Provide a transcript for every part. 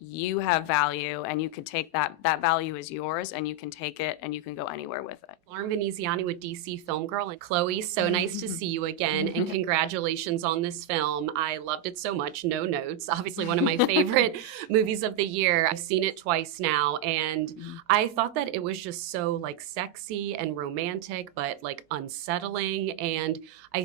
you have value, and you can take that value is yours, and you can take it and you can go anywhere with it. Lauren Veneziani with DC Film Girl. And Chloe, so nice to see you again, and congratulations on this film. I loved it so much. No notes. Obviously one of my favorite movies of the year. I've seen it twice now, and I thought that it was just so like sexy and romantic, but like unsettling. And I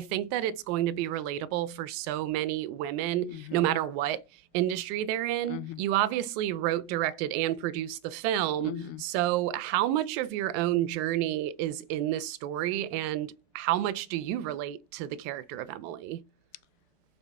think that it's going to be relatable for so many women, no matter what industry they're in. You obviously wrote, directed, and produced the film. So how much of your own journey is in this story, and how much do you relate to the character of Emily?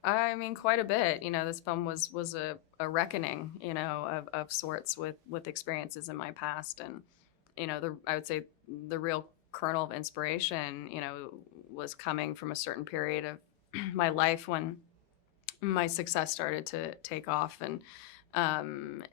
I mean, quite a bit. You know, this film was a reckoning, you know, of sorts with experiences in my past. And, you know, I would say the real kernel of inspiration, you know, was coming from a certain period of my life when my success started to take off. And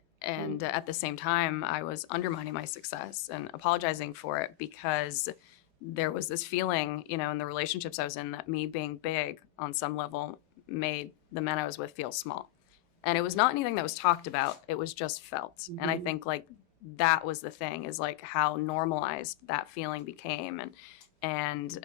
at the same time, I was undermining my success and apologizing for it, because there was this feeling, you know, in the relationships I was in, that me being big on some level made the men I was with feel small. And it was not anything that was talked about. It was just felt. And I think like that was the thing, is like how normalized that feeling became. And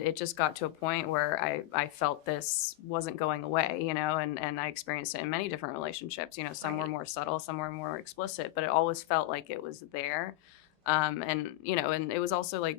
it just got to a point where I felt this wasn't going away, you know, and I experienced it in many different relationships. You know, some were more subtle, some were more explicit, but it always felt like it was there. And, you know, and it was also like,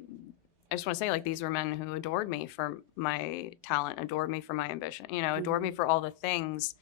I just want to say, like, these were men who adored me for my talent, adored me for my ambition, you know, adored me for all the things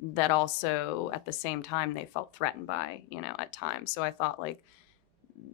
that also at the same time they felt threatened by, you know, at times. So I thought, like,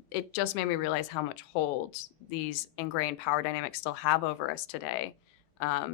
it just made me realize how much hold these ingrained power dynamics still have over us today.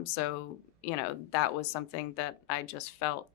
So, you know, that was something that I just felt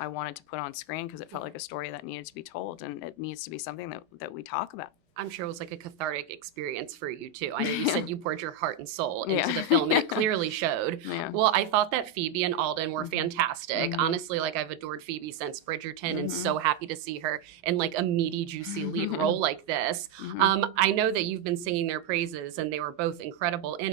I wanted to put on screen, because it felt like a story that needed to be told, and it needs to be something that we talk about. I'm sure it was like a cathartic experience for you too. I know you said you poured your heart and soul into the film, and it clearly showed. Well, I thought that Phoebe and Alden were fantastic. Honestly, like, I've adored Phoebe since Bridgerton, and so happy to see her in like a meaty, juicy lead role like this. I know that you've been singing their praises, and they were both incredible in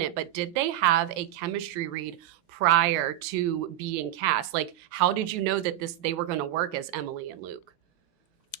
it, but did they have a chemistry read prior to being cast? Like, how did you know that they were going to work as Emily and Luke?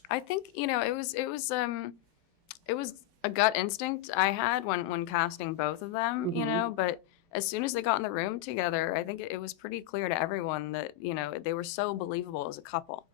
I think, you know, it was a gut instinct I had when casting both of them, you know, but as soon as they got in the room together, I think it was pretty clear to everyone that, you know, they were so believable as a couple.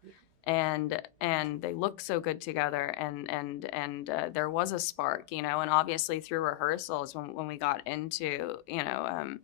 And they looked so good together, and there was a spark, you know, and obviously through rehearsals when we got into, you know,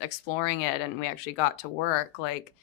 exploring it, and we actually got to work, like,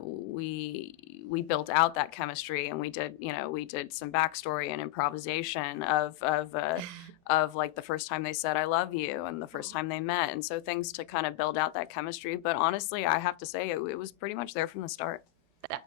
we built out that chemistry, and we did some backstory and improvisation of like the first time they said "I love you" and the first time they met, and so things to kind of build out that chemistry. But honestly, I have to say it was pretty much there from the start.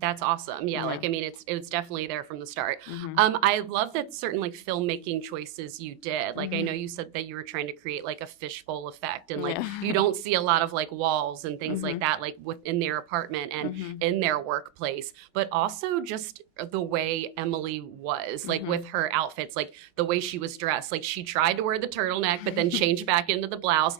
That's awesome. Yeah, like, I mean, it was definitely there from the start. I love that certain like filmmaking choices you did. Like, I know you said that you were trying to create like a fishbowl effect, and like you don't see a lot of like walls and things like that, like within their apartment and in their workplace, but also just the way Emily was, like with her outfits, like the way she was dressed. Like, she tried to wear the turtleneck, but then changed back into the blouse,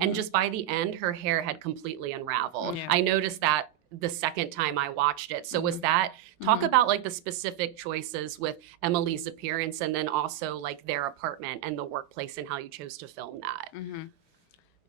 and just by the end, her hair had completely unraveled. I noticed that the second time I watched it. So was that, talk about like the specific choices with Emily's appearance, and then also like their apartment and the workplace, and how you chose to film that.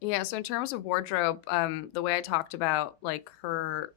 Yeah, so in terms of wardrobe, the way I talked about like her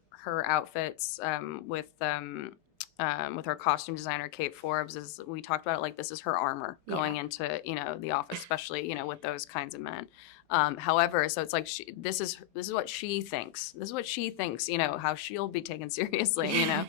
outfits with her costume designer Kate Forbes, is we talked about it like this is her armor going into, you know, the office, especially, you know, with those kinds of men. However, so it's like this is what she thinks. This is what she thinks, you know, how she'll be taken seriously, you know.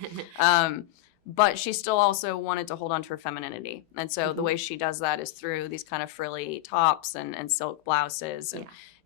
But she still also wanted to hold on to her femininity. And so the way she does that is through these kind of frilly tops and silk blouses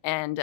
and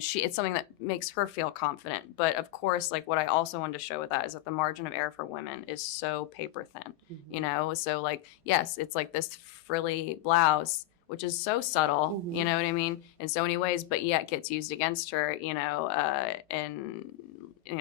she, it's something that makes her feel confident. But of course, like, what I also wanted to show with that is that the margin of error for women is so paper thin, you know? So like, yes, it's like this frilly blouse, which is so subtle, you know what I mean, in so many ways, but yet gets used against her, you know,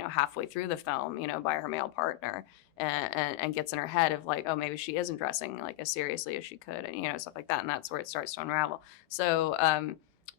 halfway through the film, you know, by her male partner, and gets in her head of like, oh, maybe she isn't dressing like as seriously as she could, and, you know, stuff like that, and that's where it starts to unravel. So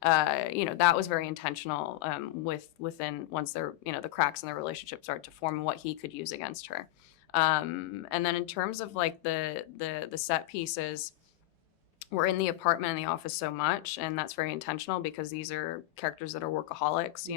that was very intentional within once they're, the cracks in their relationship started to form and what he could use against her. And then in terms of like the set pieces, we're in the apartment and the office so much, and that's very intentional because these are characters that are workaholics.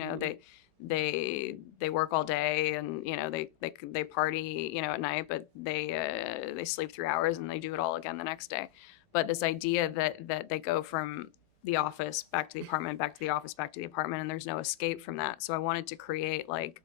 They work all day, and they party at night, but they sleep 3 hours and they do it all again the next day. But this idea that they go from the office back to the apartment, back to the office, back to the apartment, and there's no escape from that. So I wanted to create like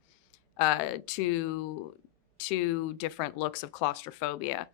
two different looks of claustrophobia.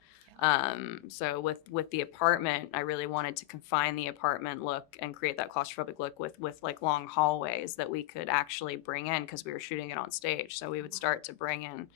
So with the apartment, I really wanted to confine the apartment look and create that claustrophobic look with like long hallways that we could actually bring in because we were shooting it on stage. So we would start to bring in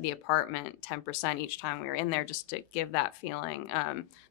the apartment 10% each time we were in there, just to give that feeling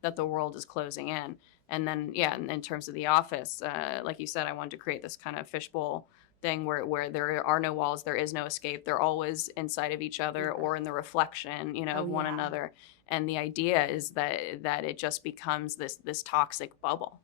that the world is closing in. And then, in terms of the office, like you said, I wanted to create this kind of fishbowl thing where there are no walls, there is no escape. They're always inside of each other or in the reflection, of one another. And the idea is that it just becomes this toxic bubble.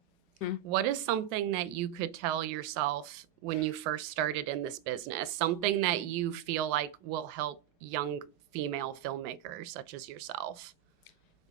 What is something that you could tell yourself when you first started in this business? Something that you feel like will help young female filmmakers such as yourself?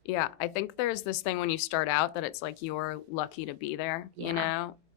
Yeah, I think there's this thing when you start out that it's like you're lucky to be there,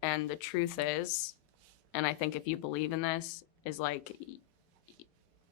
And the truth is, and I think if you believe in this, is like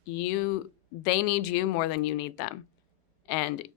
they need you more than you need them. And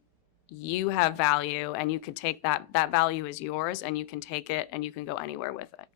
you have value, and you can take that value is yours, and you can take it and you can go anywhere with it.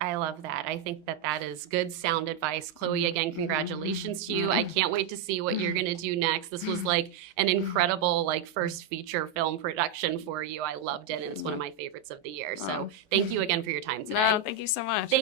I love that. I think that is good sound advice. Chloe, again, congratulations to you. I can't wait to see what you're going to do next. This was like an incredible first feature film production for you. I loved it, and it's one of my favorites of the year. So thank you again for your time today. No, thank you so much.